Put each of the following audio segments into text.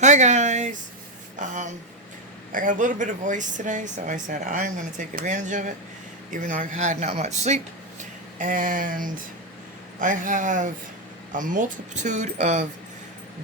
Hi guys! I got a little bit of voice today, so I said I'm going to take advantage of it, even though I've had not much sleep. And I have a multitude of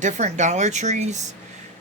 different Dollar Trees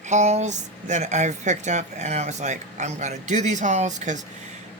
hauls that I've picked up, and I was like, I'm going to do these hauls because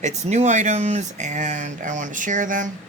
it's new items and I want to share them.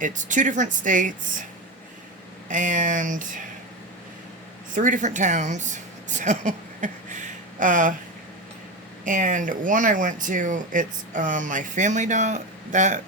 It's 2 different states and 3 different towns, so and one I went to, it's my Family Dollar that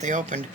they opened,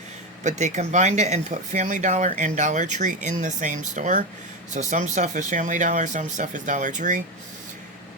but they combined it and put Family Dollar and Dollar Tree in the same store. So some stuff is Family Dollar, some stuff is Dollar Tree,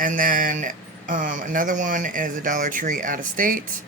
and then another one is a Dollar Tree out of state.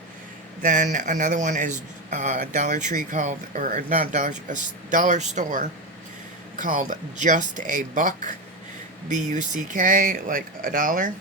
Then another one is Dollar Tree called, or not Dollar, a dollar store called Just a Buck, BUCK, like a dollar.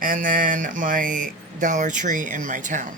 And then my Dollar Tree in my town.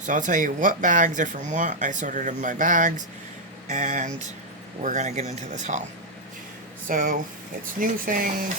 So I'll tell you what bags are from what. I sorted them by bags, and we're gonna get into this haul. So it's new things.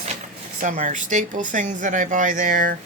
Some are staple things that I buy there,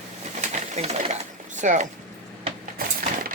things like that. So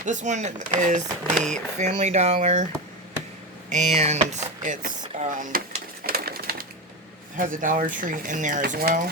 this one is the Family Dollar, and it's has a Dollar Tree in there as well.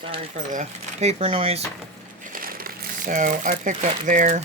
Sorry for the paper noise. So I picked up there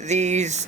these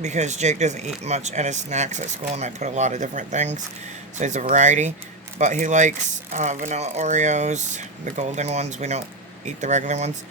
because Jake doesn't eat much at his snacks at school, and I put a lot of different things, so it's a variety. But he likes vanilla Oreos, the golden ones. We don't eat the regular ones.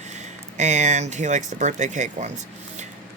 And he likes the birthday cake ones.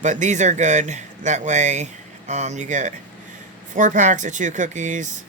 But these are good. That way you get 4 packs of 2 cookies,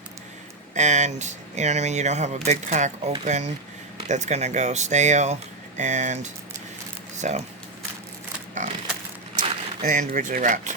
and you know what I mean, you don't have a big pack open that's gonna go stale. And so and they're individually wrapped.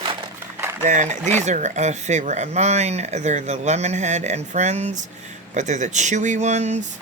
Then these are a favorite of mine. They're the Lemon Head and Friends, but they're the chewy ones.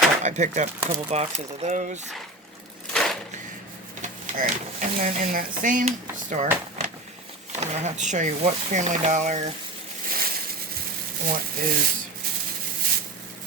So I picked up a couple boxes of those. Alright, and then in that same store, I'm going to have to show you what Family Dollar, what is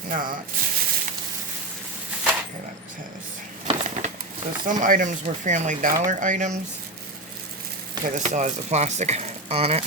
not. Okay, that says. So some items were Family Dollar items. Okay, this still has the plastic on it.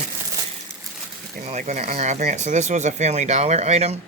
You know, like when they're unwrapping it. So this was a Family Dollar item.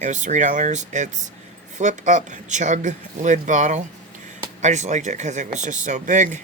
It was $3. It's flip up chug lid bottle. I just liked it because it was just so big,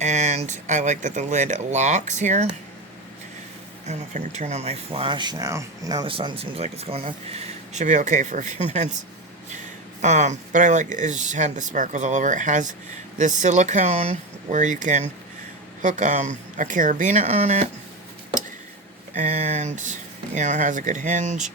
and I like that the lid locks here. I don't know if I can turn on my flash now. Now the sun seems like it's going on. Should be okay for a few minutes. But I like it. It just had the sparkles all over. It has this silicone where you can hook a carabiner on it, and you know, it has a good hinge,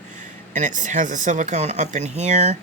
and it has a silicone up in here.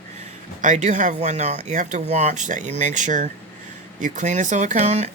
I do have one though. You have to watch that you make sure you clean the silicone,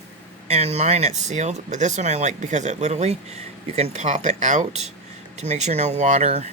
and mine it's sealed, but this one I like because it literally, you can pop it out to make sure no water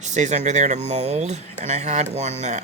stays under there to mold, and I had one that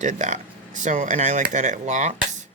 did that. So, and I like that it locks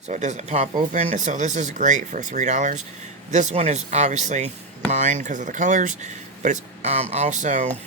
so it doesn't pop open. So this is great for $3. This one is obviously mine because of the colors, but it's also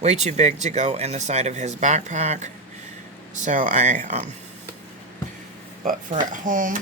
way too big to go in the side of his backpack. So but for at home,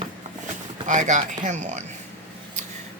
I got him one.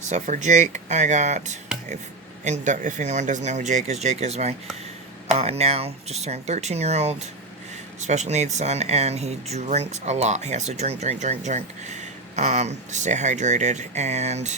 So for Jake, I got, if anyone doesn't know who Jake is my now just turned 13-year-old special needs son, and he drinks a lot. He has to drink to stay hydrated. And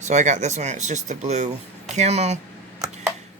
so I got this one. It's just the blue camo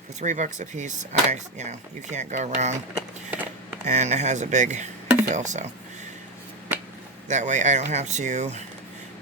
for $3 a piece. You know, you can't go wrong, and it has a big fill, so that way I don't have to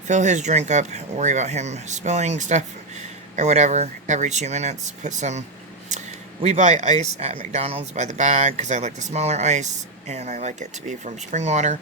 fill his drink up, worry about him spilling stuff or whatever every 2 minutes. We buy ice at McDonald's by the bag because I like the smaller ice, and I like it to be from spring water.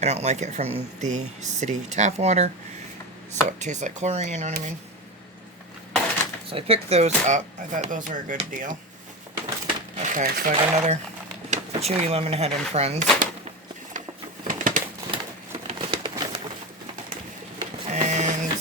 I don't like it from the city tap water, so it tastes like chlorine, you know what I mean? So I picked those up. I thought those were a good deal. Okay, so I got another chewy Lemon Head and Friends. And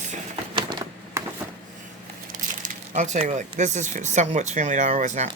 I'll tell you, like, this is something what's Family Dollar was not.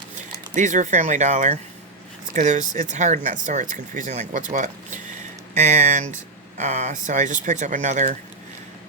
These were Family Dollar. Because it's hard in that store. It's confusing, like, what's what. And so I just picked up another,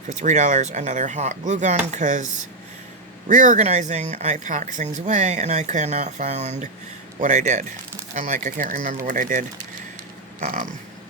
for $3, another hot glue gun, because reorganizing, I pack things away, and I cannot find what I did. I'm like, I can't remember what I did.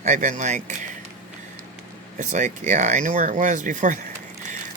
I've been like, it's like, yeah, I knew where it was before.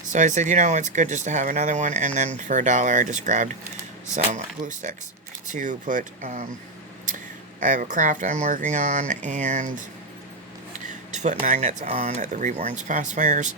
So I said, you know, it's good just to have another one. And then for $1, I just grabbed some glue sticks to put, I have a craft I'm working on, and to put magnets on the Reborn's Pacifiers.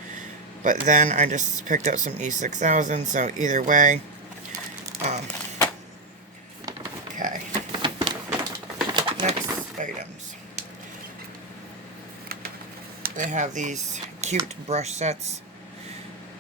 But then I just picked up some E6000, so either way. Okay. Next items. They have these cute brush sets,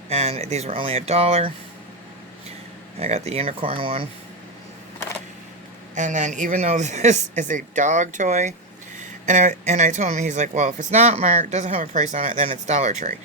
and these were only $1. I got the unicorn one. And then, even though this is a dog toy, and I told him, he's like, well, if it's not marked, doesn't have a price on it, then it's Dollar Tree.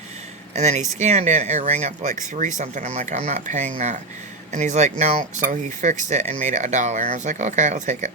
And then he scanned it, it rang up like $3 something. I'm like, I'm not paying that. And he's like, no. So he fixed it and made it $1. And I was like, okay, I'll take it.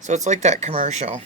So it's like that commercial,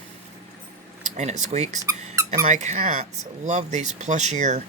and it squeaks. And my cats love these plushier,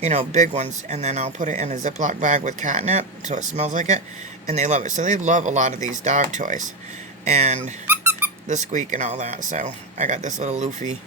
you know, big ones. And then I'll put it in a Ziploc bag with catnip so it smells like it. And they love it. So they love a lot of these dog toys. And the squeak and all that. So I got this little Luffy.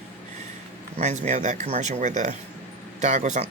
Reminds me of that commercial where the dog was on.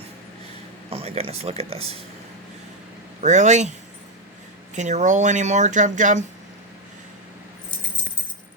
Oh my goodness, look at this. Really? Can you roll any more, Jub Jub?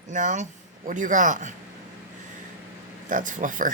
No? What do you got? That's Fluffer.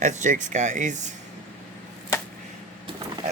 That's Jake's guy. I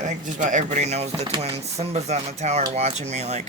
think just about everybody knows the twins. Simba's on the tower watching me like,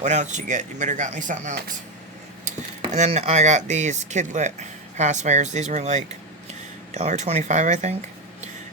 what else you get? You better got me something else. And then I got these Lit Pacifiers. These were like $1.25, I think.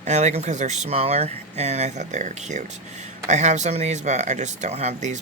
And I like them because they're smaller, and I thought they were cute. I have some of these, but I just don't have these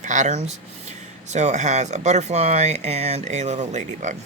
patterns. So it has a butterfly and a little ladybug.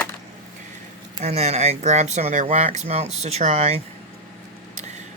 And then I grabbed some of their wax melts to try.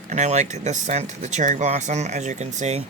And I liked this scent, the cherry blossom, as you can see.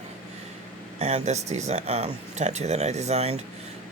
I have this tattoo that I designed,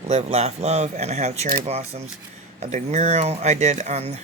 Live, Laugh, Love, and I have cherry blossoms, a big mural I did on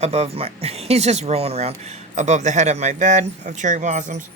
above my, he's just rolling around, above the head of my bed of cherry blossoms.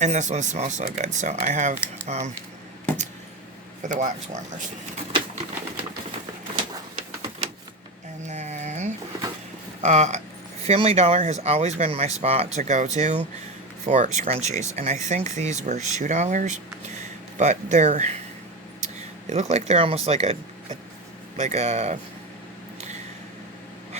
And this one smells so good. So I have, for the wax warmers. And then, Family Dollar has always been my spot to go to for scrunchies. And I think these were $2, but they look like they're almost like a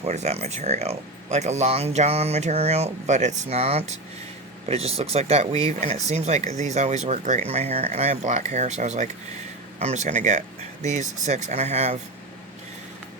what is that material? Like a long john material, but it's not. But it just looks like that weave, and it seems like these always work great in my hair. And I have black hair, so I was like, I'm just gonna get these 6, and I have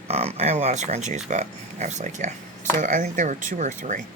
a lot of scrunchies, but I was like, yeah. So I think there were 2 or 3. And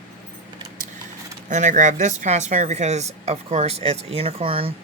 then I grabbed this pacifier because, of course, it's a unicorn,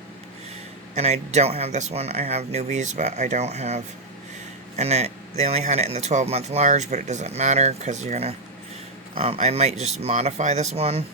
and I don't have this one. I have newbies, but I don't have, and they only had it in the 12-month large, but it doesn't matter because you're gonna, I might just modify this one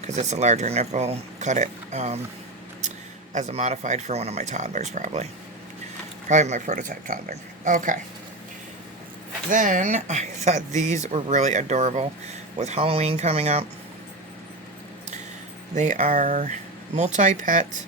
because it's a larger nipple, cut it as a modified for one of my toddlers, probably my prototype toddler. Okay. Then I thought these were really adorable with Halloween coming up. They are multi-pet,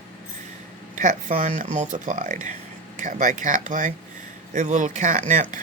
pet fun multiplied by Cat Play. They're little catnip,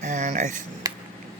and I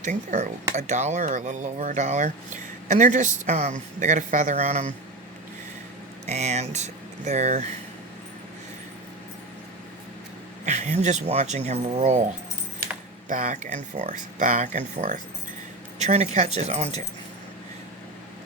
think they're $1 or a little over $1. And they're just they got a feather on them, and I'm just watching him roll back and forth, trying to catch his own tail.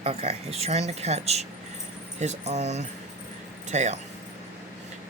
Okay, he's trying to catch his own tail.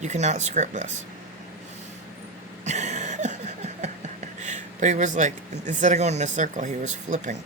You cannot script this. But he was like, instead of going in a circle, he was flipping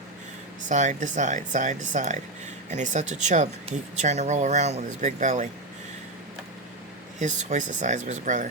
side to side, side to side. And he's such a chub, he's trying to roll around with his big belly. He's twice the size of his brother.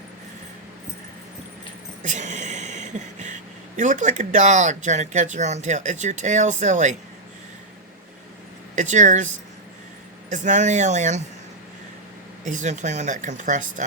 You look like a dog trying to catch your own tail. It's your tail, silly. It's yours. It's not an alien. He's been playing with that compressed,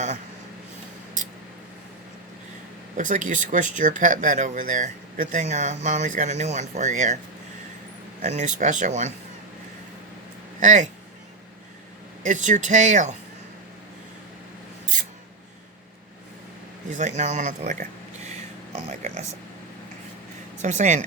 looks like you squished your pet bed over there. Good thing, Mommy's got a new one for you here. A new special one. Hey, it's your tail. He's like, no, I'm gonna have to lick it. Oh my goodness. So I'm saying,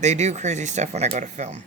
they do crazy stuff when I go to film.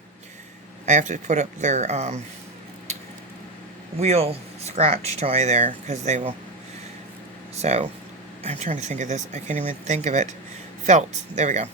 I have to put up their, wheel scratch toy there, because they will. So, I'm trying to think of this. I can't even think of it. Felt. There we go.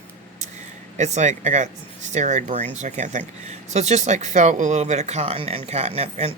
It's like, I got steroid brain, so I can't think. So it's just like felt with a little bit of cotton and catnip. And,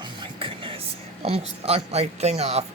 oh my goodness. Almost knocked my thing off.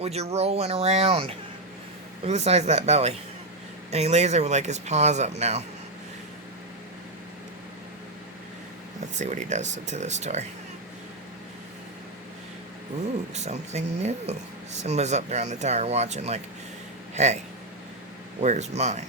Would you rolling around? Look at the size of that belly. And he lays there with like his paws up now. Let's see what he does to this toy. Ooh, something new. Simba's up there on the tower watching like, hey, where's mine?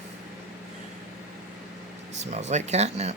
Smells like catnip.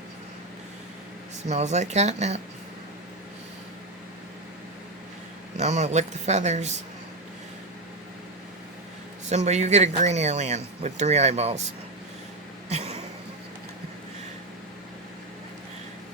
Smells like catnip. Now I'm gonna lick the feathers. Simba, you get a green alien with 3 eyeballs.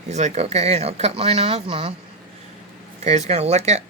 He's like, okay, I'll cut mine off, Mom. Okay, he's gonna lick it.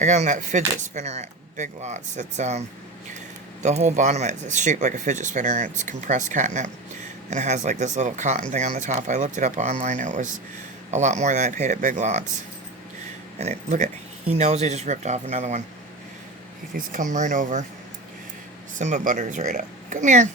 I got him that fidget spinner at Big Lots. It's, the whole bottom of it is shaped like a fidget spinner, and it's compressed catnip. And it has like this little cotton thing on the top. I looked it up online. It was a lot more than I paid at Big Lots. And it, look at, he knows he just ripped off another one. He's come right over. Simba butters right up. Come here.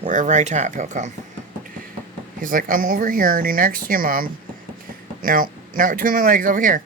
Wherever I tap, he'll come. He's like, I'm over here, already next to you, Mom. No, not between my legs, over here.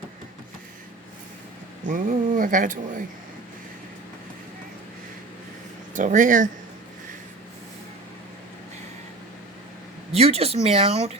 Ooh, I got a toy. It's over here. You just meowed.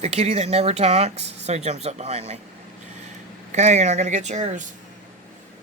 The kitty that never talks, so he jumps up behind me. Okay, you're not gonna get yours.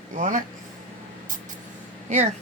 You want it? Here.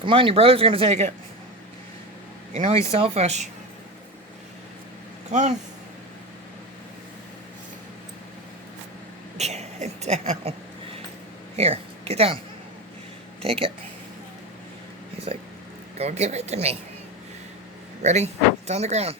Come on, your brother's gonna take it. You know he's selfish. Come on. Get down. Here, get down. Take it. He's like, go give it to me. Ready? It's on the ground.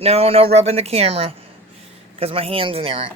No, no rubbing the camera. Because my hand's in there.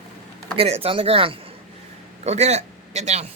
Get it, it's on the ground. Go get it. Get down.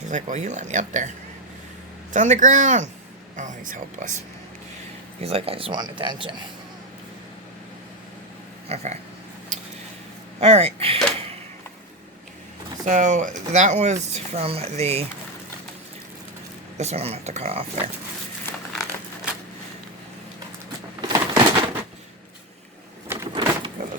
He's like, well, you let me up there. It's on the ground. Oh, he's hopeless. He's like, I just want attention. Okay. Alright. So, that was from the... This one I'm going to have to cut off there.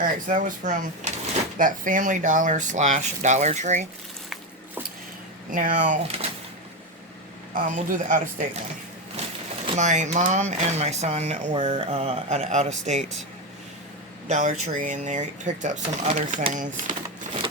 Alright, so that was from that Family Dollar / Dollar Tree. Now, we'll do the out-of-state one. My mom and my son were at an out-of-state Dollar Tree, and they picked up some other things.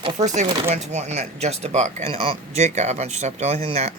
Well, first they went to one that just $1, and Jake got a bunch of stuff. The only thing that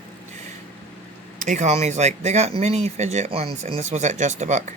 he called me, he's like, they got mini fidget ones, and this was at just $1.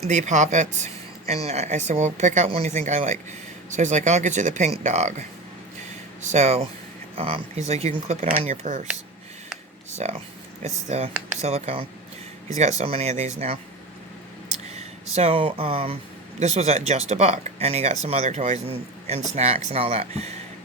The Poppets. And I said, well, pick out one you think I like. So he's like, I'll get you the pink dog. So, he's like, you can clip it on your purse. So, it's the silicone. He's got so many of these now. So, this was at just $1. And he got some other toys and snacks and all that.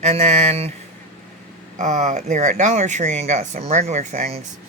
And then, they were at Dollar Tree and got some regular things.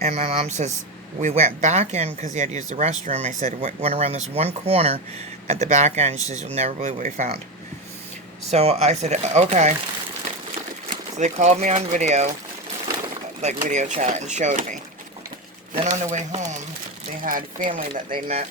And my mom says, we went back in because he had used the restroom. I said, went around this one corner at the back end. She says, you'll never believe what we found. So I said, okay. So they called me on video, like video chat, and showed me. Then on the way home, they had family that they met.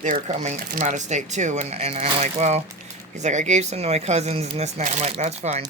They were coming from out of state too. And I'm like, well, he's like, I gave some to my cousins and this and that. I'm like, that's fine.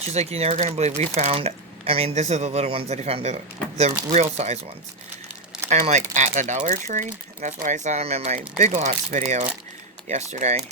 She's like, you're never going to believe we found... I mean, this are the little ones that he found, the real size ones. And I'm like, at the Dollar Tree? And that's why I saw him in my Big Lots video yesterday.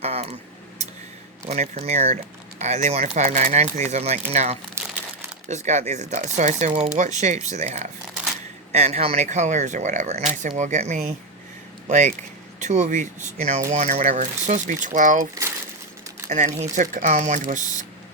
When I premiered, they wanted $5.99 for these. I'm like, no. Just got these. So I said, well, what shapes do they have? and how many colors or whatever. And I said, well, get me like 2 of each, you know, 1 or whatever. It's supposed to be 12. And then he took one to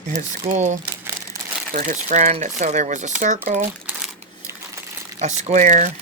his school for his friend. So there was a circle, a square.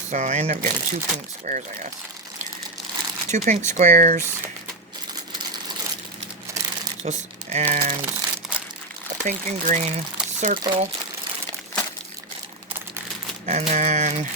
So I ended up getting 2 pink squares, I guess. 2 pink squares. So, and a pink and green circle. And then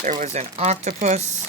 there was an octopus,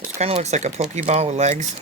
which kind of looks like a Pokeball with legs.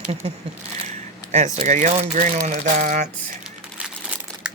And so I got a yellow and green one of that.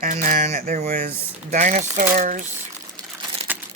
And then there was dinosaurs.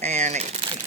And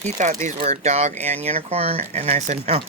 he thought these were dog and unicorn. And I said, no,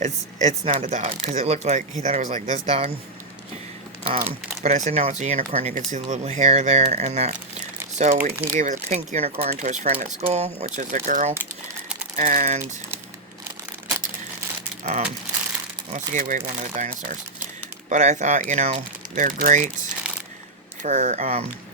it's not a dog. Because it looked like, he thought it was like this dog. But I said, no, it's a unicorn. You can see the little hair there and that. So he gave it a pink unicorn to his friend at school, which is a girl. And also gave away one of the dinosaurs. But I thought, you know, they're great for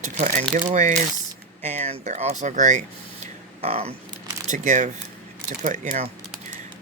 to put in giveaways, and they're also great to put, you know,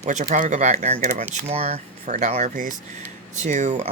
which I'll probably go back there and get a bunch more for $1 a piece to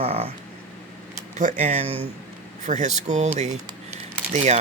put in for his school, the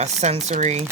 sensory,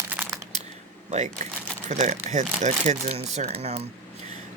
like for the kids in certain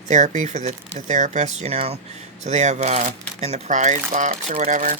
therapy for the therapist, you know. So they have in the prize box or whatever,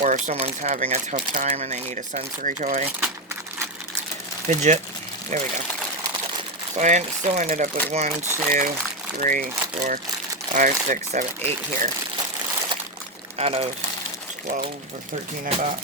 or if someone's having a tough time and they need a sensory toy. Fidget. There we go. So I still ended up with 1, 2, 3, 4, 5, 6, 7, 8 here. Out of 12 or 13 I bought.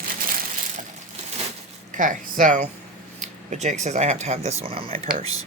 Okay, so, but Jake says I have to have this one on my purse.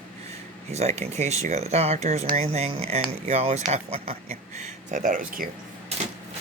He's like, in case you go to the doctor's or anything, and you always have one on you. So I thought it was cute.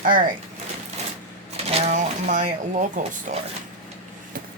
Alright. Now, my local store.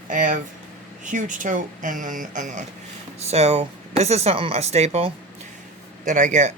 I have huge tote and then unload. So, this is a staple that I get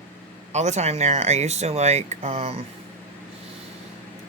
all the time there. I used to like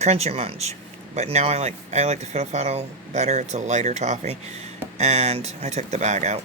Crunch and Munch. But now I like the Fiddle better. It's a lighter toffee. And I took the bag out.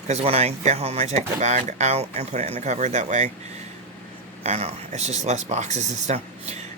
Because when I get home, I take the bag out and put it in the cupboard. That way, I don't know, it's just less boxes and stuff.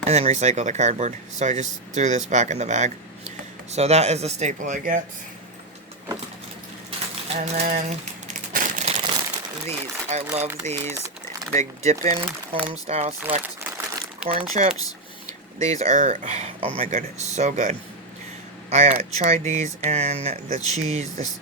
And then recycle the cardboard. So I just threw this back in the bag. So that is a staple I get. And then these. I love these big Dippin' Homestyle Select corn chips. These are, oh my goodness, so good. I tried these and the cheese, this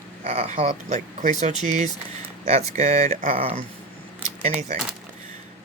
like queso cheese, that's good. Anything.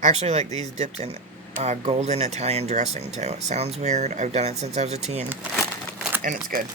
I actually like these dipped in golden Italian dressing too. It sounds weird. I've done it since I was a teen, and it's good.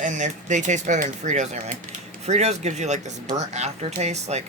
And they taste better than Fritos and everything. Fritos gives you like this burnt aftertaste, like,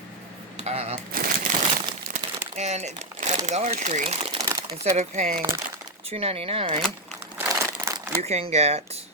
I don't know. And at the Dollar Tree, instead of paying $2.99, you can get,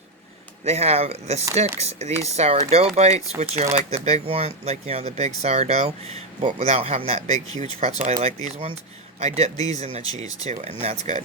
they have the sticks, these sourdough bites, which are like the big one, like, you know, the big sourdough, but without having that big, huge pretzel. I like these ones. I dip these in the cheese, too, and that's good.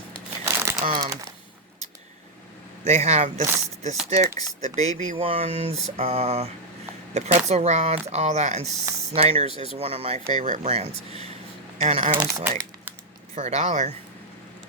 They have the sticks, the baby ones, the pretzel rods, all that, and Snyder's is one of my favorite brands. And I was like, for $1,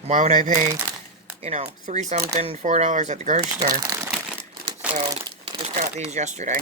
why would I pay, you know, $3-something, $4 at the grocery store? So, just got these yesterday.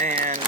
And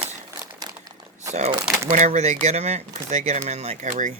so, whenever they get them in, because they get them in like every,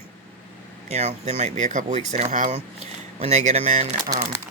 you know, they might be a couple weeks they don't have them. When they get them in,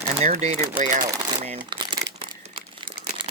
and they're dated way out. I mean,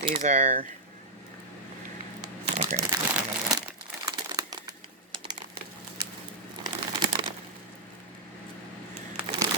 these are, okay.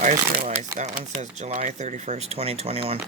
I just realized that one says July 31st, 2021.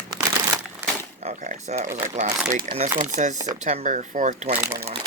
Okay, so that was like last week. And this one says September 4th, 2021.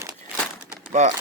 But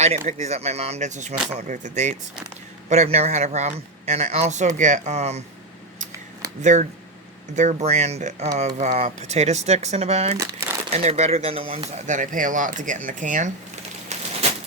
I didn't pick these up. My mom did, so she must not look at the dates. But I've never had a problem. And I also get their brand of potato sticks in a bag. And they're better than the ones that I pay a lot to get in the can.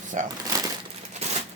So,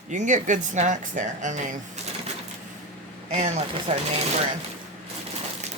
you can get good snacks there. I mean, and like I said, name brand.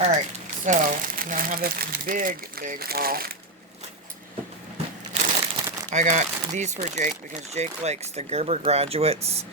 Alright, so now I have this big haul. I got these for Jake because Jake likes the Gerber Graduates.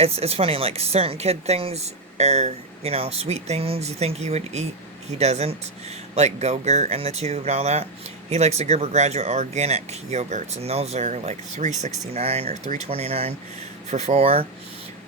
It's funny, like certain kid things or, you know, sweet things you think he would eat, he doesn't. Like Go-Gurt and the tube and all that. He likes the Gerber Graduate organic yogurts, and those are like $3.69 or $3.29 for 4.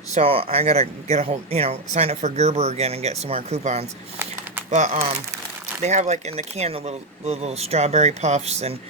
So I gotta get a whole, you know, sign up for Gerber again and get some more coupons. But they have like in the can the little strawberry puffs and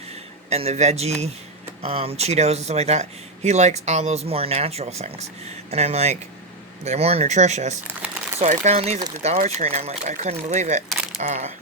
the veggie Cheetos and stuff like that. He likes all those more natural things, and I'm like, they're more nutritious. So I found these at the Dollar Tree, and I'm like, I couldn't believe it.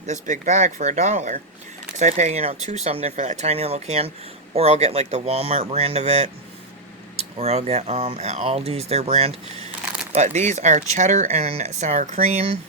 This big bag for $1, because I pay, you know, $2 something for that tiny little can, or I'll get like the Walmart brand of it, or I'll get at Aldi's their brand. But these are cheddar and sour cream,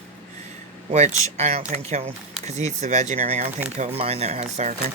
which I don't think he'll, because he eats the veggie and everything, I don't think he'll mind that it has sour cream.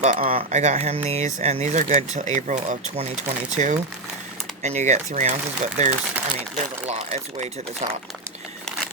But I got him these, and these are good till April of 2022. And you get 3 ounces, but there's a lot. It's way to the top.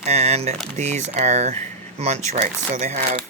And these are Munch Rights, so they have,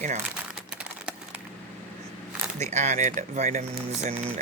you know, the added vitamins and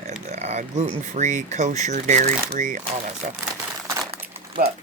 gluten-free, kosher, dairy-free, all that stuff. But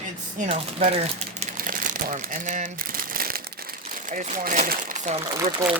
it's, you know, better for them. And then I just wanted some Ripple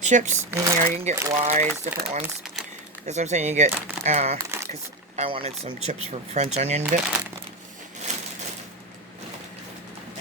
chips. And, you know, you can get Wise, different ones. That's what I'm saying. You get, because I wanted some chips for French onion dip.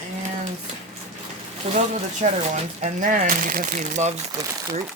And so those were the cheddar ones. And then, because he loves the fruit,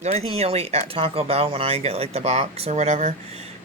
the only thing he'll eat at Taco Bell when I get, like, the box or whatever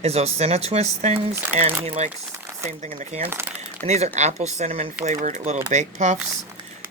is those Cinnatwist things. And he likes the same thing in the cans. And these are apple cinnamon flavored little bake puffs.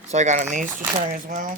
So I got him these to try as well.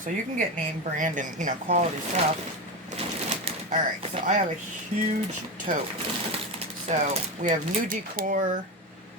So you can get name brand and, you know, quality stuff. Alright, so I have a huge tote. So we have new Decor,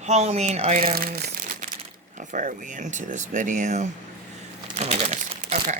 Halloween items. How far are we into this video? Oh my goodness. Okay.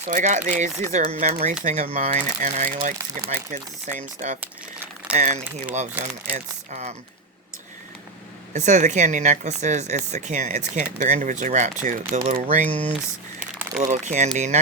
So I got these. These are a memory thing of mine, and I like to get my kids the same stuff. And he loves them. It's, instead of the candy necklaces, they're individually wrapped too. The little rings, the little candy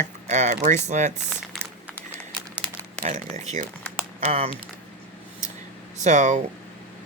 bracelets. I think they're cute. So,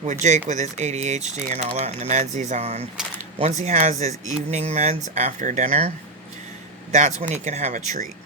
with Jake with his ADHD and all that, and the meds he's on, once he has his evening meds after dinner, that's when he can have a treat.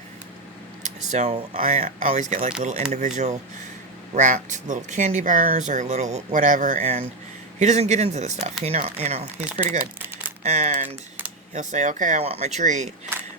So, I always get like little individual wrapped little candy bars or little whatever, and he doesn't get into the stuff. You know, he's pretty good. And he'll say, okay, I want my treat.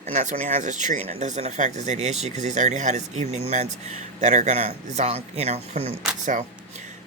And that's when he has his treat, and it doesn't affect his ADHD because he's already had his evening meds that are gonna zonk, you know, put him. So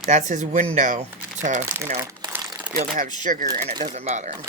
that's his window to, you know, be able to have sugar and it doesn't bother him.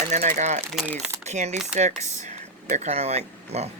And then I got these candy sticks. They're kind of like, well,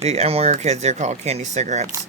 and when we were kids, they're called candy cigarettes.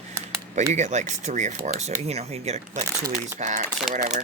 But you get like 3 or 4, so, you know, he'd get like 2 of these packs or whatever.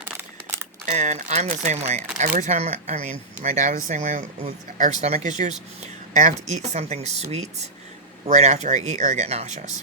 And I'm the same way. Every time, my dad was the same way with our stomach issues. I have to eat something sweet right after I eat or I get nauseous.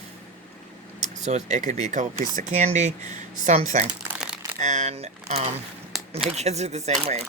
So it could be a couple pieces of candy, something. And the kids are the same way.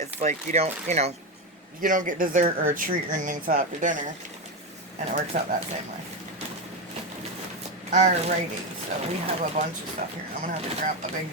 It's like you don't get dessert or a treat or anything until after dinner. And it works out that same way. Alrighty, so we have a bunch of stuff here. I'm going to have to grab a big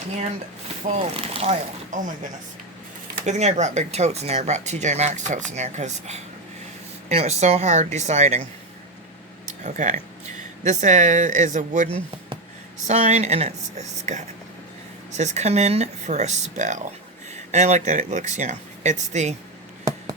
handful pile. Oh my goodness. Good thing I brought big totes in there. I brought TJ Maxx totes in there because, you know, it was so hard deciding. Okay. This is a wooden sign, and it says come in for a spell. And I like that it looks, you know, it's the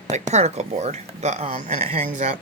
like particle board, but and it hangs up,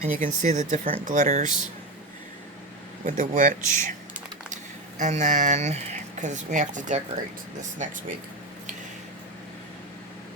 and you can see the different glitters with the witch. And then because we have to decorate this next week.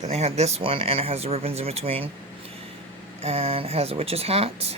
Then they had this one, and it has the ribbons in between. And it has a witch's hat.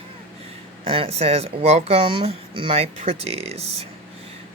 And then it says, welcome my pretties,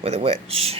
with a witch.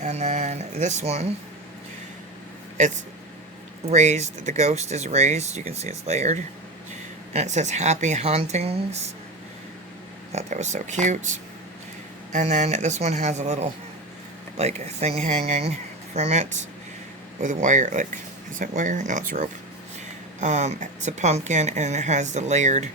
And then this one, it's raised, the ghost is raised. You can see it's layered. And it says, happy hauntings. Thought that was so cute. And then this one has a little, like, thing hanging from it with a wire, like, is that wire? No, it's rope. It's a pumpkin, and it has the layered,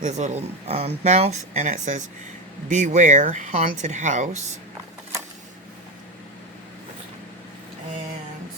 this little mouth, and it says, "Beware Haunted House." And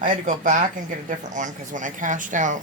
I had to go back and get a different one, because when I cashed out,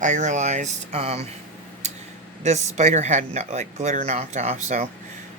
I realized this spider had like glitter knocked off, so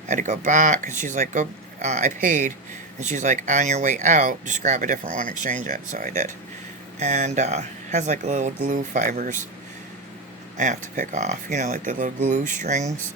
I had to go back, and she's like, "Go." I paid, and she's like, "On your way out, just grab a different one, exchange it." So I did, and has like little glue fibers I have to pick off, you know, like the little glue strings.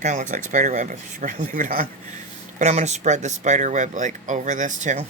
Kind of looks like spider web, but I should probably leave it on. But I'm gonna spread the spider web like over this too.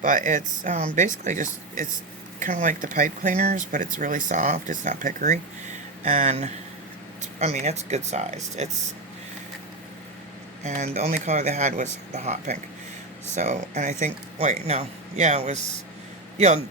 But it's basically just, it's kind of like the pipe cleaners, but it's really soft. It's not pickery, and I mean, it's good sized. And the only color they had was the hot pink. So, and I think, wait, no, yeah, it was, yeah,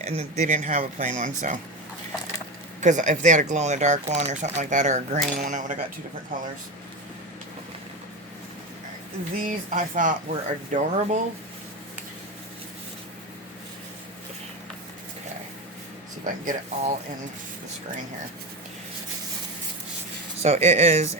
and they didn't have a plain one, so, because if they had a glow-in-the-dark one or something like that, or a green one, I would have got two different colors. These I thought were adorable. Okay, see if I can get it all in the screen here. So it is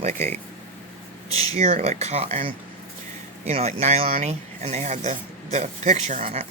like a sheer, like cotton, you know, like nylon-y, and they had the picture on it,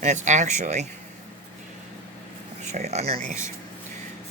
and it's actually, I'll show you underneath.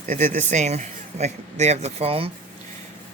They did the same, like they have the foam,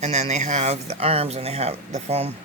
and then they have the arms, and they have the foam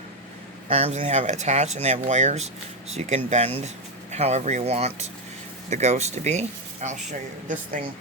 arms, and they have it attached, and they have wires, so you can bend however you want the ghost to be. I'll show you. This thing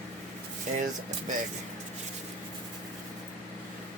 is big.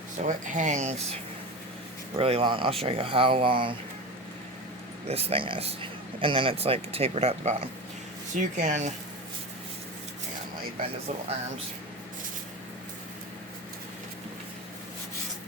So it hangs really long. I'll show you how long this thing is. And then it's like tapered at the bottom. So you can, hang on, let me bend his little arms.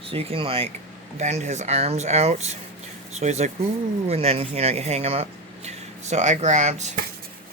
So you can like bend his arms out. So he's like, ooh, and then, you know, you hang him up. So I grabbed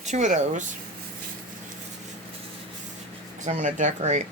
2 of those, because I'm going to decorate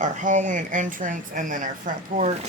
our Halloween entrance and then our front porch.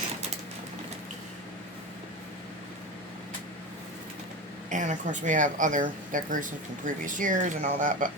And of course we have other decorations from previous years and all that, but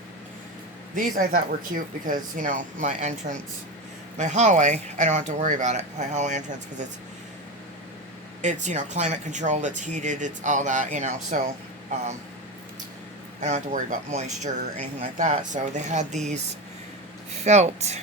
these I thought were cute because, you know, my entrance, my hallway, I don't have to worry about it, my hallway entrance, because it's, you know, climate controlled, it's heated, it's all that, you know, so I don't have to worry about moisture or anything like that. So they had these felt,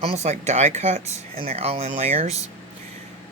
almost like die cuts, and they're all in layers,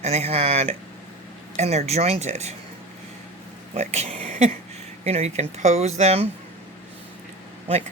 and they're jointed, like, you know, you can pose them, like,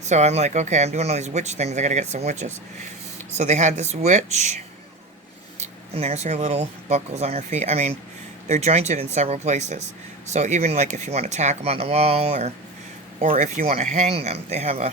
so I'm like, okay, I'm doing all these witch things, I gotta get some witches. So they had this witch, and there's her little buckles on her feet. I mean, they're jointed in several places, so even like if you want to tack them on the wall, or if you want to hang them, they have a,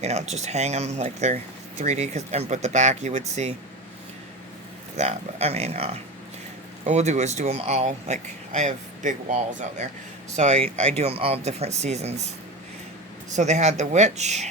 you know, just hang them like they're 3D, but the back you would see that. But I mean, what we'll do is do them all, like, I have big walls out there, so I do them all different seasons. So they had the witch,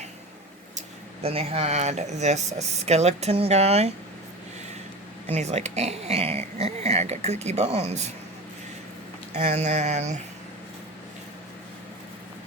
then they had this skeleton guy, and he's like, I got creaky bones. And then,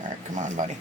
alright, come on, buddy.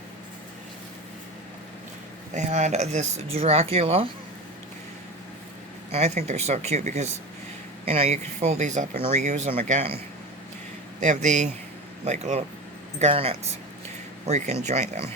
They had this Dracula. And I think they're so cute because, you know, you can fold these up and reuse them again. They have the, like, little garnets where you can joint them.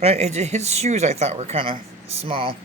But his shoes I thought were kind of small.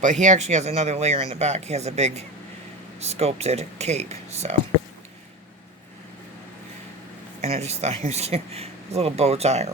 But he actually has another layer in the back. He has a big sculpted cape, so. And I just thought he was cute. His little bow tie.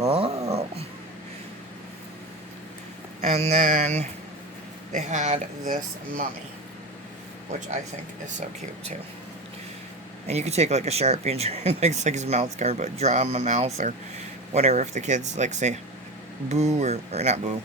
And then they had this mummy, which I think is so cute too. And you could take like a Sharpie and try, like his mouth guard, but draw him a mouth or whatever if the kids like say boo or not boo.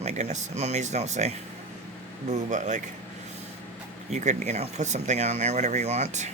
My goodness, mummies don't say boo, but like you could, you know, put something on there, whatever you want.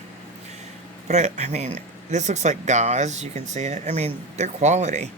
But I mean, this looks like gauze, you can see it. I mean, they're quality.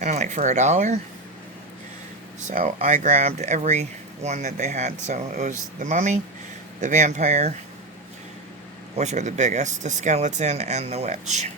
And I'm like, for $1? So I grabbed every one that they had. So it was the mummy, the vampire, which were the biggest, the skeleton and the witch.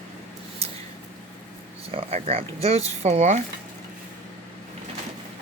So I grabbed those 4.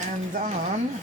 And then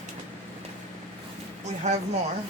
we have more.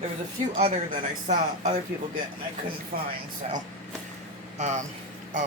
There was a few other that I saw other people get and I couldn't find, so oh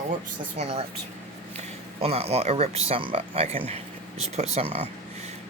whoops, this one ripped. Well, it ripped some, but I can just put some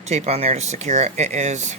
tape on there to secure it. It is,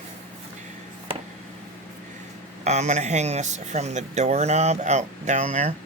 I'm going to hang this from the doorknob out down there,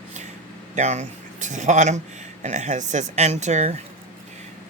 down to the bottom, and it says enter,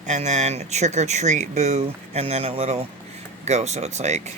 and then trick or treat boo, and then a little go, so it's like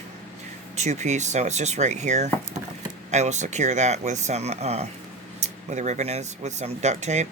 2-piece, so it's just right here. I will secure that with some, where the ribbon is, with some duct tape,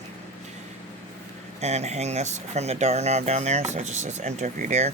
and hang this from the doorknob down there, so it just says enter if you dare.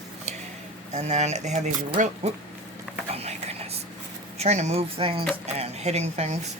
And then they have these real, oh my goodness, trying to move things and hitting things.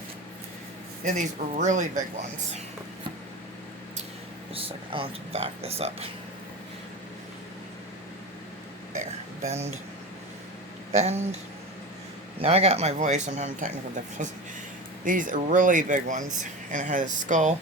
They have these really big ones. Just like, I'll have to back this up. There, bend. Now I got my voice, I'm having technical difficulties. These are really big ones, and it has a skull.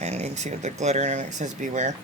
And you can see with the glitter and it says beware.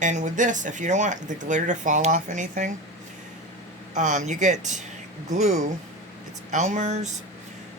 And with this, if you don't want the glitter to fall off anything, you get glue. It's Elmer's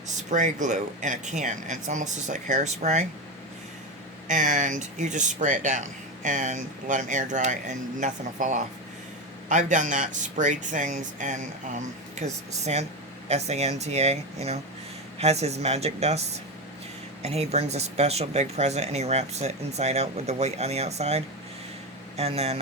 spray glue in a can, and it's almost just like hairspray. And you just spray it down and let them air dry, and nothing will fall off. I've done that, sprayed things, and because Santa, you know, has his magic dust. And he brings a special big present, and he wraps it inside out with the white on the outside. And then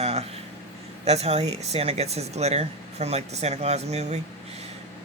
that's how Santa gets his glitter from like the Santa Claus movie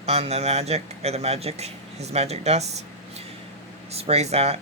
on the his magic dust. Sprays that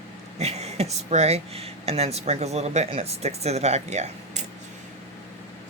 spray, and then sprinkles a little bit, and it sticks to the pack. Yeah.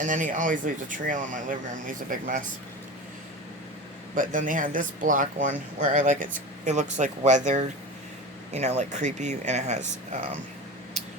And then he always leaves a trail in my living room. Leaves a big mess. But then they have this black one where I like it looks like weathered. You know, like creepy, and it has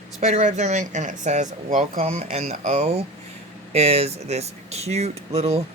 spider webs and everything, and it says welcome, and the O is this cute little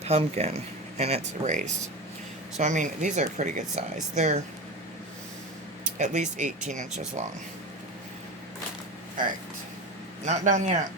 pumpkin, and it's raised. So I mean, these are pretty good size. They're at least 18 inches long. Alright, not done yet.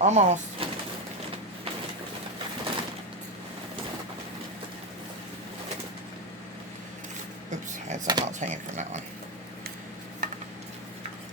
Almost. Oops, I had something else hanging from that one.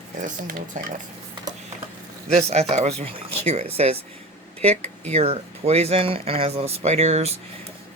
Okay, this one's a little tangled. This I thought was really cute. It says, pick your poison, and it has little spiders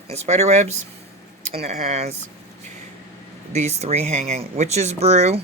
and spider webs. And it has these 3 hanging. Witch's Brew.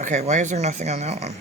Okay, why is there nothing on that one?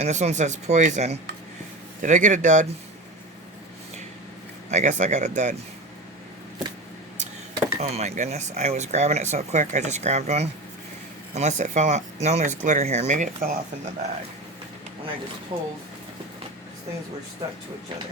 And this one says poison. Did I get a dud? I guess I got a dud. Oh my goodness, I was grabbing it so quick, I just grabbed one. Unless it fell out. No, there's glitter here. Maybe it fell off in the bag when I just pulled, because things were stuck to each other.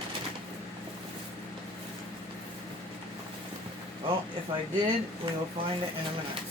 Well, if I did, we will find it in a minute.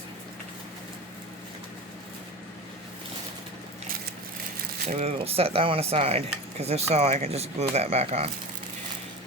So we will set that one aside, because if so, I can just glue that back on.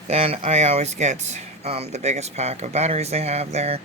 Then I always get the biggest pack of batteries they have there.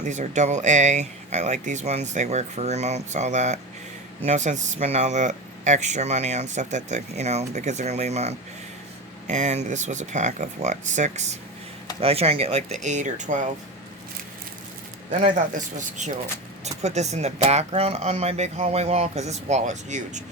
These are AA. I like these ones. They work for remotes, all that. No sense spending all the extra money on stuff that the kids are gonna leave them on. And this was a pack of what, 6? So I try and get like the 8 or 12. Then I thought this was cute to put this in the background on my big hallway wall, because this wall is huge.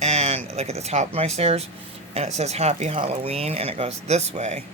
And like at the top of my stairs, and it says Happy Halloween, and it goes this way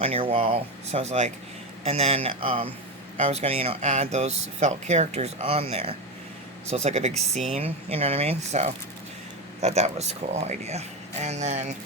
on your wall. So I was like, and then I was gonna add those felt characters on there, so it's like a big scene, you know what I mean? So thought that was a cool idea. And then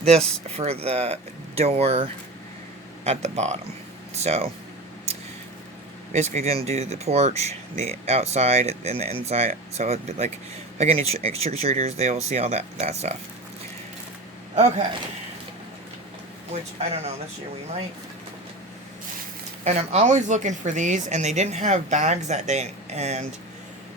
this for the door at the bottom. So basically gonna do the porch, the outside, and the inside. So it'd be like any trick-or-treaters, they will see all that stuff. Okay. Which, I don't know, this year we might. And I'm always looking for these, and they didn't have bags that day. And,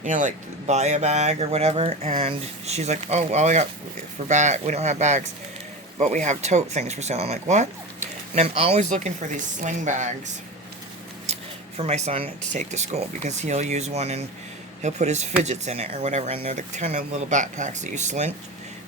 like, buy a bag or whatever. And she's like, oh, all we got for bag, we don't have bags. But we have tote things for sale. I'm like, what? And I'm always looking for these sling bags for my son to take to school, because he'll use one and he'll put his fidgets in it or whatever, and they're the kind of little backpacks that you slinch,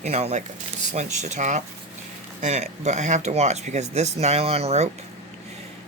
like slinch the top. But I have to watch, because this nylon rope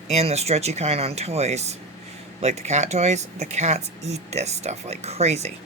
and the stretchy kind on toys, like the cat toys, the cats eat this stuff like crazy.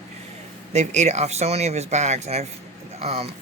They've ate it off so many of his bags. I've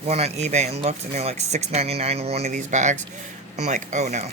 went on eBay and looked, and they're like $6.99 for one of these bags. I'm like, oh no.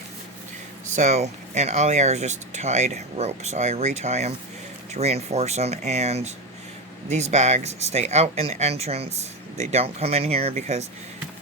So, and all they are is just tied rope. So I retie them to reinforce them, and these bags stay out in the entrance. They don't come in here because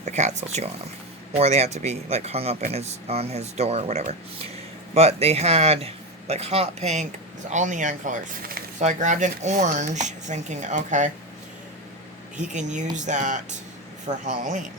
the cats will chew on them, or they have to be like hung up on his door or whatever. But they had like hot pink, all neon colors. So I grabbed an orange, thinking, okay, he can use that for Halloween.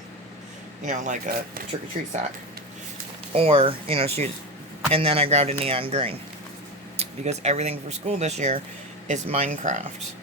Like a trick-or-treat sack. Or, shoes. And then I grabbed a neon green, because everything for school this year is Minecraft.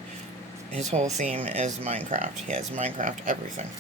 His whole theme is Minecraft. He has Minecraft everything.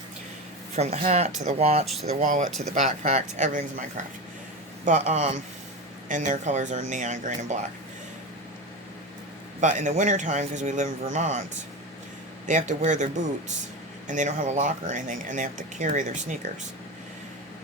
From the hat, to the watch, to the wallet, to the backpack, to everything's Minecraft. But, and their colors are neon green and black. But in the wintertime, because we live in Vermont, they have to wear their boots, and they don't have a locker or anything, and they have to carry their sneakers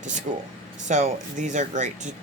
to school. So these are great to,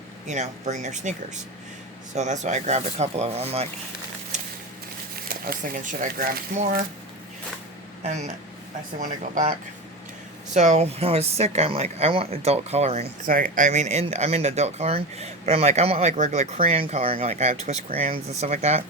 bring their sneakers. So that's why I grabbed a couple of them. I was thinking, should I grab more? And I said, when I go back. So when I was sick, I'm like, I want adult coloring. Cause I'm into adult coloring, but I'm like, I want like regular crayon coloring. Like I have twist crayons and stuff like that.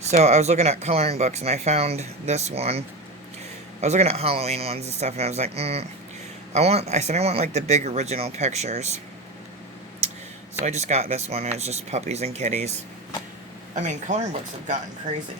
So I was looking at coloring books, and I found this one. I was looking at Halloween ones and stuff, and I was like, I want like the big original pictures. So I just got this one, and it's just puppies and kitties. I mean, coloring books have gotten crazy.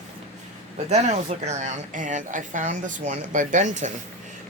But then I was looking around, and I found this one by Bendon,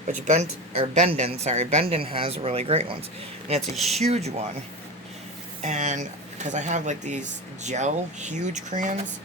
Bendon has really great ones. And it's a huge one. And, because I have like these gel, huge crayons,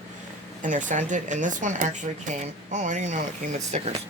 and they're scented, and this one actually came, I didn't even know it came with stickers.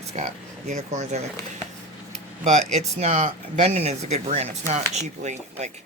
It's got unicorns and everything. But it's not, Bendon is a good brand. It's not cheaply, like,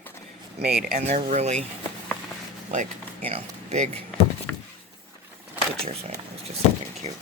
made. And they're really, like, big pictures. It's just something cute.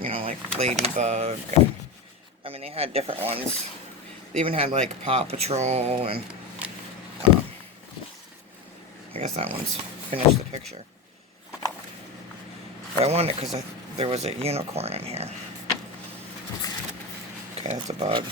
Like Ladybug. I mean, they had different ones. They even had, like, Paw Patrol, and, I guess that one's finished the picture. But I wanted it because there was a unicorn in here. Okay, that's a bug.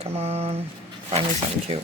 Come on. Find me something cute.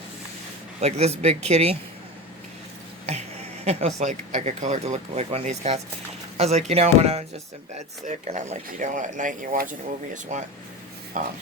Like this big kitty. I was like, I could color it to look like one of these cats. I was like, when I was just in bed sick, and I'm like, at night you're watching a movie, you just want, I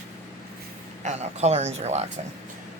don't know, coloring's relaxing.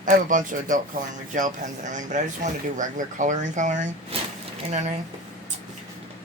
I have a bunch of adult coloring with gel pens and everything, but I just wanted to do regular coloring. You know what I mean?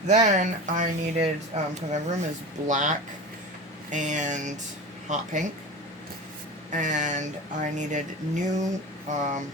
Then I needed, because my room is black and hot pink, and I needed new, to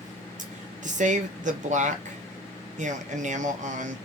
save the black, enamel on,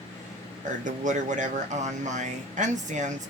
or the wood or whatever on my end stands.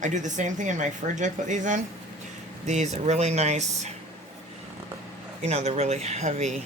I do the same thing in my fridge. I put these in. These really nice, they're really heavy,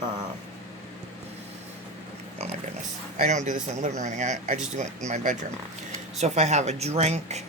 oh my goodness. I don't do this in the living room or anything. I just do it in my bedroom. So if I have a drink,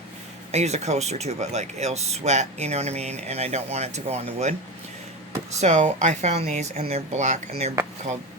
I use a coaster too, but like it'll sweat, you know what I mean? And I don't want it to go on the wood. So I found these, and they're black, and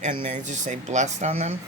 and they just say blessed on them.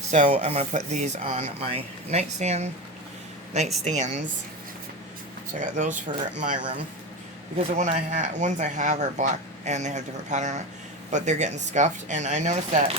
So I'm going to put these on my nightstands. So I got those for my room. Because the ones I have are black, and they have different pattern on it. But they're getting scuffed, and I noticed that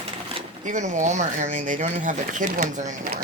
even Walmart and everything, they don't even have the kid ones there anymore.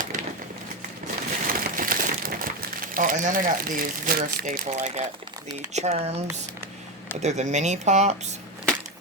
Oh, and then I got these. They're a staple. I got the Charms, but they're the mini pops.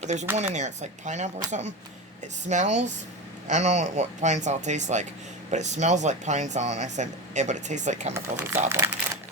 But there's one in there. It's like pineapple or something. It smells. I don't know what pine sol tastes like, but it smells like pine sol. And I said, yeah, but it tastes like chemicals. It's awful.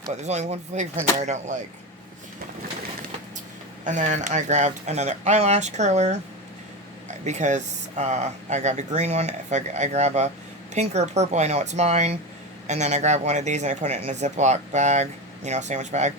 But there's only one flavor in there I don't like. And then I grabbed another eyelash curler, because I grabbed a green one. If I grab a pink or a purple, I know it's mine. And then I grab one of these, and I put it in a Ziploc bag, sandwich bag,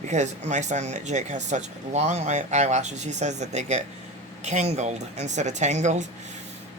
because my son Jake has such long eyelashes. He says that they get kangled instead of tangled.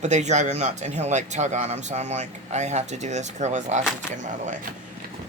But they drive him nuts, and he'll like tug on them. So I'm like, I have to do this, curl his lashes to get him out of the way.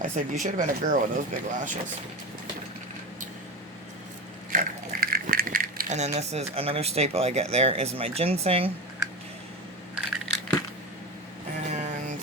I said, you should have been a girl with those big lashes. Okay. And then this is another staple I get there is my ginseng. And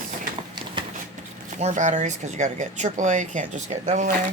more batteries, because you got to get AAA. You can't just get AA.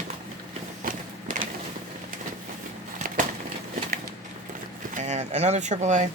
And another AAA.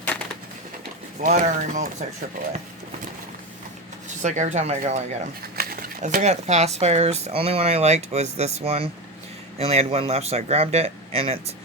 A lot of remotes are AAA. Just like every time I go, I get them. I was looking at the pacifiers. The only one I liked was this one. They only had one left, so I grabbed it. And it's,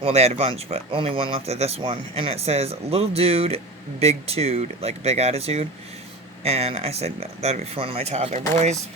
well, they had a bunch, but only one left of this one. And it says, little dude, big tude, like big attitude. And I said, that'd be for one of my toddler boys.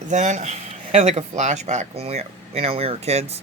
Then I had like a flashback when we were kids.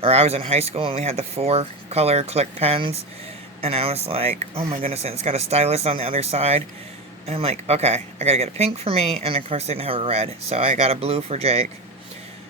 Or I was in high school and we had the 4-color click pens. And I was like, oh my goodness, and it's got a stylus on the other side. And I'm like, okay, I gotta get a pink for me, and of course they didn't have a red. So I got a blue for Jake.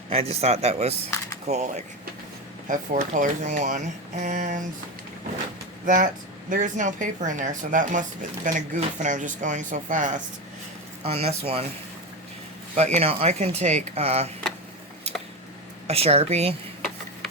And I just thought that was cool, like, have 4 colors in one. And that, there is no paper in there, so that must have been a goof, and I was just going so fast on this one. But, you know, I can take a Sharpie,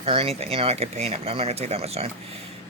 or anything, you know, I could paint it, but I'm not gonna take that much time.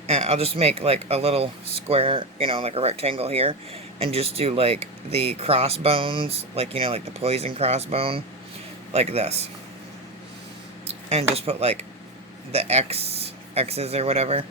And I'll just make like a little square, you know, like a rectangle here, and just do like the crossbones, like, you know, like the poison crossbone, like this. And just put like the X's or whatever,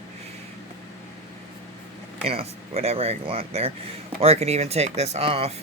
you know, whatever I want there. Or I could even take this off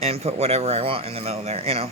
and put whatever I want in the middle there, you know.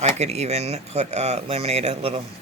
I could even put laminate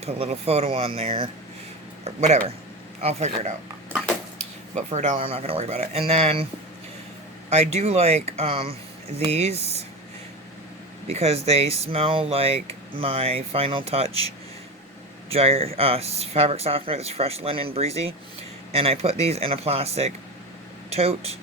put a little photo on there, or whatever. I'll figure it out. But for $1, I'm not going to worry about it. And then I do like these because they smell like my Final Touch dryer fabric softener. That's fresh linen, breezy. And I put these in a plastic tote.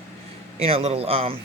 You know, little I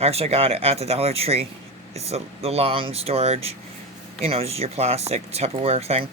actually got it at the Dollar Tree. It's the long storage, you know, just your plastic Tupperware thing.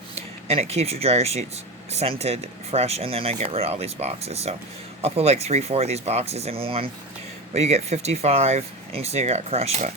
And it keeps your dryer sheets scented, fresh, and then I get rid of all these boxes. So I'll put like 3-4 of these boxes in one. But you get 55, and you see I got crushed, but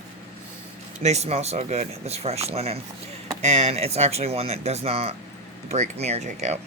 they smell so good, this fresh linen. And it's actually one that does not break me or Jake out.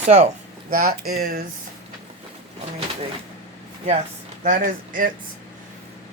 So, that is, let me see. Yes, that is it.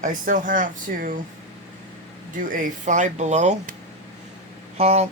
I still have to do a Five Below haul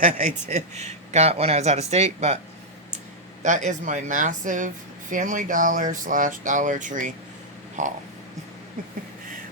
that I got when I was out of state, but that is my massive Family Dollar / Dollar Tree haul.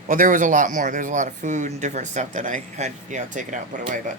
Well, there was a lot more. There's a lot of food and different stuff that I had, you know, taken out, put away, but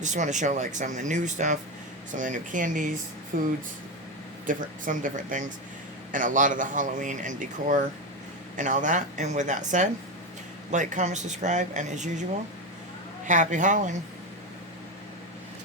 just want to show like some of the new stuff, some of the new candies, foods, some different things, and a lot of the Halloween and decor and all that. And with that said, like, comment, subscribe, and as usual, happy hauling.